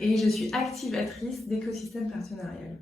et je suis activatrice d'écosystème partenarial.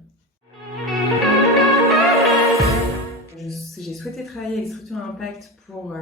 J'ai souhaité travailler avec Structure Impact pour,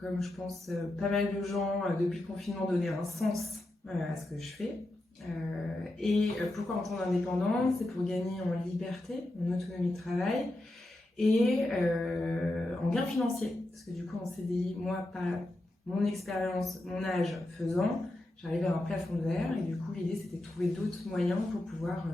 comme je pense pas mal de gens depuis le confinement, donner un sens à ce que je fais. Et pourquoi en tant qu'indépendante? C'est pour gagner en liberté, en autonomie de travail et en gain financier. Parce que du coup en CDI, moi, par mon expérience, mon âge faisant, j'arrivais à un plafond de verre et du coup l'idée c'était de trouver d'autres moyens pour pouvoir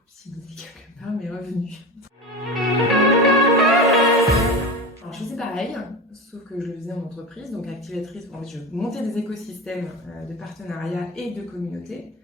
optimiser quelque part mes revenus. Alors je faisais pareil, sauf que je le faisais en entreprise, donc activatrice. En fait, je montais des écosystèmes de partenariat et de communauté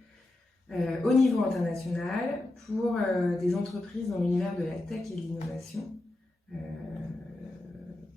au niveau international pour des entreprises dans l'univers de la tech et de l'innovation,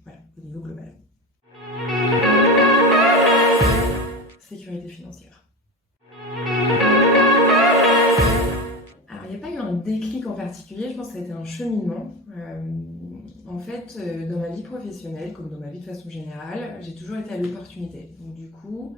voilà, au niveau global. Sécurité financière. Alors il n'y a pas eu un déclic en particulier, je pense que ça a été un cheminement. En fait, dans ma vie professionnelle, comme dans ma vie de façon générale, j'ai toujours été à l'opportunité. Donc du coup,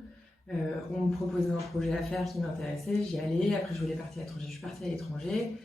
on me proposait un projet à faire qui m'intéressait, j'y allais. Après, je voulais partir à l'étranger, je suis partie à l'étranger.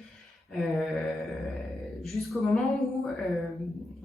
Jusqu'au moment où,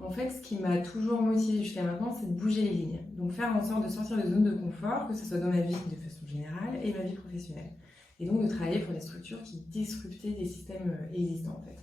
en fait, ce qui m'a toujours motivée jusqu'à maintenant, c'est de bouger les lignes. Donc faire en sorte de sortir de zone de confort, que ce soit dans ma vie de façon générale et ma vie professionnelle. Et donc de travailler pour des structures qui disruptaient des systèmes existants, en fait.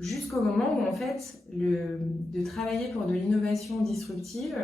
Jusqu'au moment où, en fait, de travailler pour de l'innovation disruptive,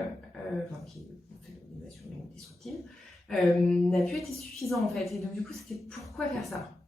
qui fait de l'innovation disruptive, n'a plus été suffisant, en fait. Et donc, du coup, c'était pourquoi faire ça?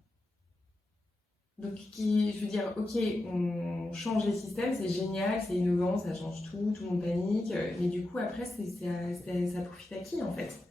Donc, je veux dire, ok, on change les systèmes, c'est génial, c'est innovant, ça change tout le monde panique, mais du coup, après, ça profite à qui, en fait?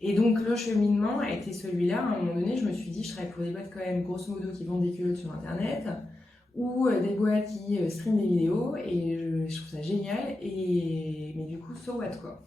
Et donc, le cheminement a été celui-là. À un moment donné, je me suis dit, je travaille pour des boîtes quand même, grosso modo, qui vendent des culottes sur Internet, ou des boîtes qui streament des vidéos, et je trouve ça génial, mais du coup, so what, quoi.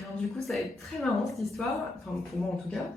Alors du coup, ça va être très marrant cette histoire, enfin pour moi en tout cas.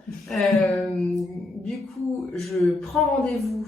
Du coup, je prends rendez-vous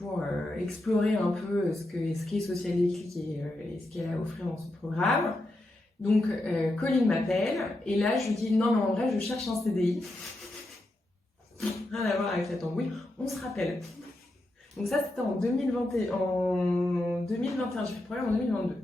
pour explorer un peu ce qu'est Social Déclic et ce qu'elle a à offrir dans son programme. Donc, Colline m'appelle, et là, je lui dis, non, mais en vrai, je cherche un CDI. Rien à voir avec la tambouille, on se rappelle. Donc ça, c'était en 2021, j'ai fait le programme en 2022.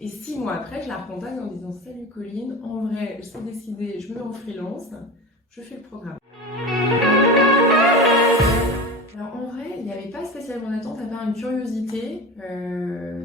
Et 6 mois après, je la recontacte en disant, salut Colline, en vrai, je suis décidée, je me mets en freelance, je fais le programme. Alors en vrai, il n'y avait pas spécialement d'attente, à part une curiosité.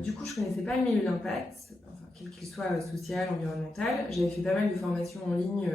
Du coup, je connaissais pas le milieu de l'impact, enfin, quel qu'il soit social, environnemental. J'avais fait pas mal de formations en ligne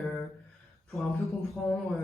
pour un peu comprendre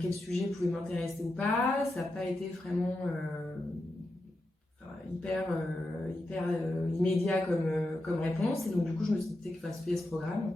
quel sujet pouvait m'intéresser ou pas. Ça n'a pas été vraiment hyper immédiat comme réponse. Et donc du coup, je me suis dit que ce programme,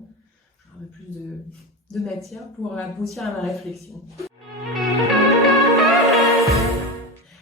j'aurais plus de matière pour aboutir à ma réflexion.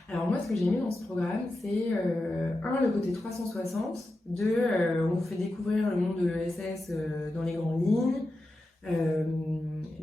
Alors moi, ce que j'ai mis dans ce programme, c'est le côté 360, on vous fait découvrir le monde de l'ESS dans les grandes lignes,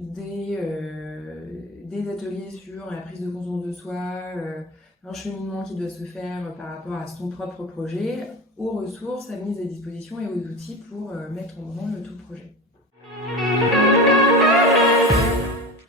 des ateliers sur la prise de conscience de soi, un cheminement qui doit se faire par rapport à son propre projet, aux ressources à mise à disposition et aux outils pour mettre en branle tout le projet.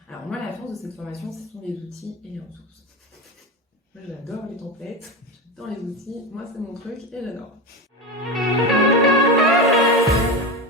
Alors moi, la force de cette formation, ce sont les outils et les ressources. Moi, j'adore les templates, j'adore les outils, moi c'est mon truc et j'adore.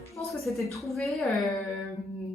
Je pense que c'était de trouver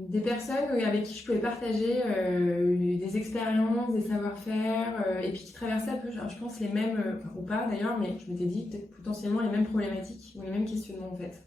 des personnes avec qui je pouvais partager des expériences, des savoir-faire, et puis qui traversaient un peu, je pense, les mêmes, ou pas d'ailleurs, mais je m'étais dit peut-être potentiellement les mêmes problématiques ou les mêmes questionnements en fait.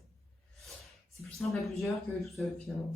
C'est plus simple à plusieurs que tout seul finalement.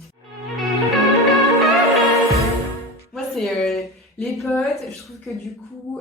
Moi, c'est les potes. Je trouve que du coup,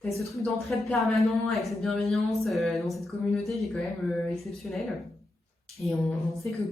t'as ce truc d'entraide permanent avec cette bienveillance dans cette communauté qui est quand même exceptionnelle. Et on sait que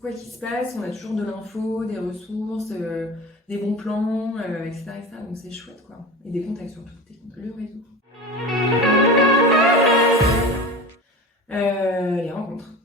quoi qu'il se passe, on a toujours de l'info, des ressources, des bons plans, etc., etc. Donc c'est chouette, quoi. Et des contacts surtout, le réseau. Les rencontres.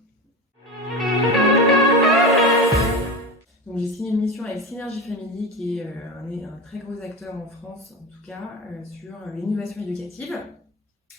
Donc j'ai signé une mission avec Synergie Family, qui est un très gros acteur en France, en tout cas, sur l'innovation éducative.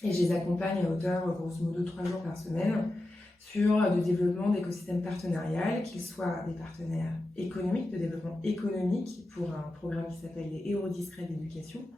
Et je les accompagne à hauteur, grosso modo, 3 jours par semaine, sur le développement d'écosystèmes partenariales, qu'ils soient des partenaires économiques, de développement économique, pour un programme qui s'appelle les héros discrets d'éducation,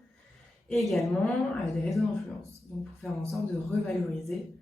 et également des réseaux d'influence, donc pour faire en sorte de revaloriser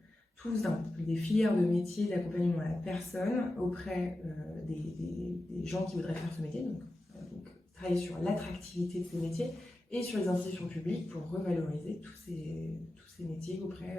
des filières de métiers d'accompagnement à la personne auprès des gens qui voudraient faire ce métier, donc travailler sur l'attractivité de ces métiers et sur les institutions publiques pour revaloriser tous ces métiers auprès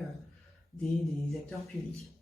des acteurs publics.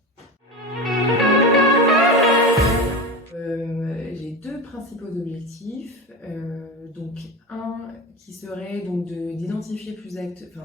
J'ai deux principaux objectifs. Donc un qui serait d'identifier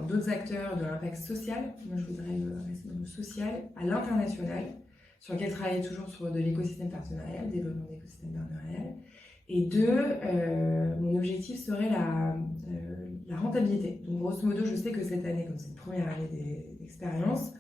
d'autres acteurs de l'impact social. Moi, je voudrais rester dans le social à l'international, sur lequel travailler toujours sur de l'écosystème partenarial, développement d'écosystème partenarial. Et deux, mon objectif serait la rentabilité. Donc grosso modo, je sais que cette année, comme c'est une première année d'expérience,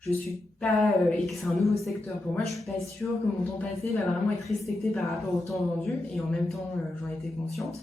je suis pas, et que c'est un nouveau secteur pour moi, je suis pas sûre que mon temps passé va vraiment être respecté par rapport au temps vendu, et en même temps j'en étais consciente.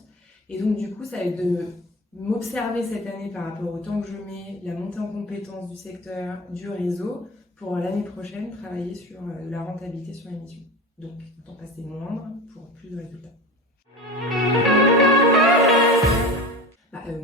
Et donc du coup, ça va être de m'observer cette année par rapport au temps que je mets, la montée en compétence du secteur, du réseau, pour l'année prochaine travailler sur la rentabilité sur les missions. Donc un temps passé moindre pour plus de résultats.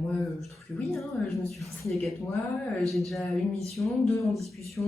Moi, je trouve que oui, hein. Je me suis lancée il y a 4 mois, j'ai déjà une mission, 2 en discussion,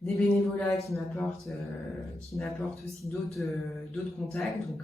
des bénévolats qui m'apportent aussi d'autres contacts. Donc,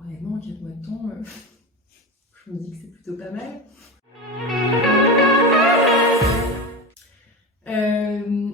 honnêtement, en 4 mois de temps, je me dis que c'est plutôt pas mal.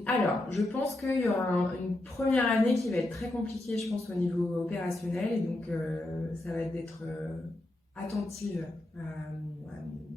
Alors, je pense qu'il y aura une première année qui va être très compliquée, je pense, au niveau opérationnel. Et donc, ça va être d'être attentive à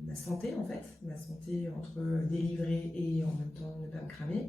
ma santé, en fait. Ma santé entre délivrer et en même temps ne pas me cramer.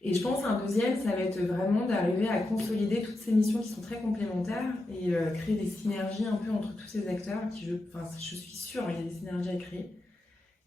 Et je pense un deuxième, ça va être vraiment d'arriver à consolider toutes ces missions qui sont très complémentaires et créer des synergies un peu entre tous ces acteurs je suis sûre qu'il y a des synergies à créer.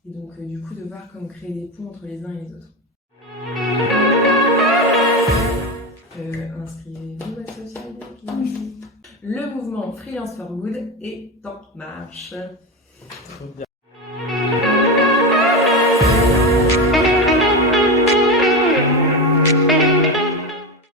Et donc, du coup, de voir comment créer des ponts entre les uns et les autres. Inscrivez-vous à Social Day. Le mouvement Freelance for Good est en marche. Trop bien.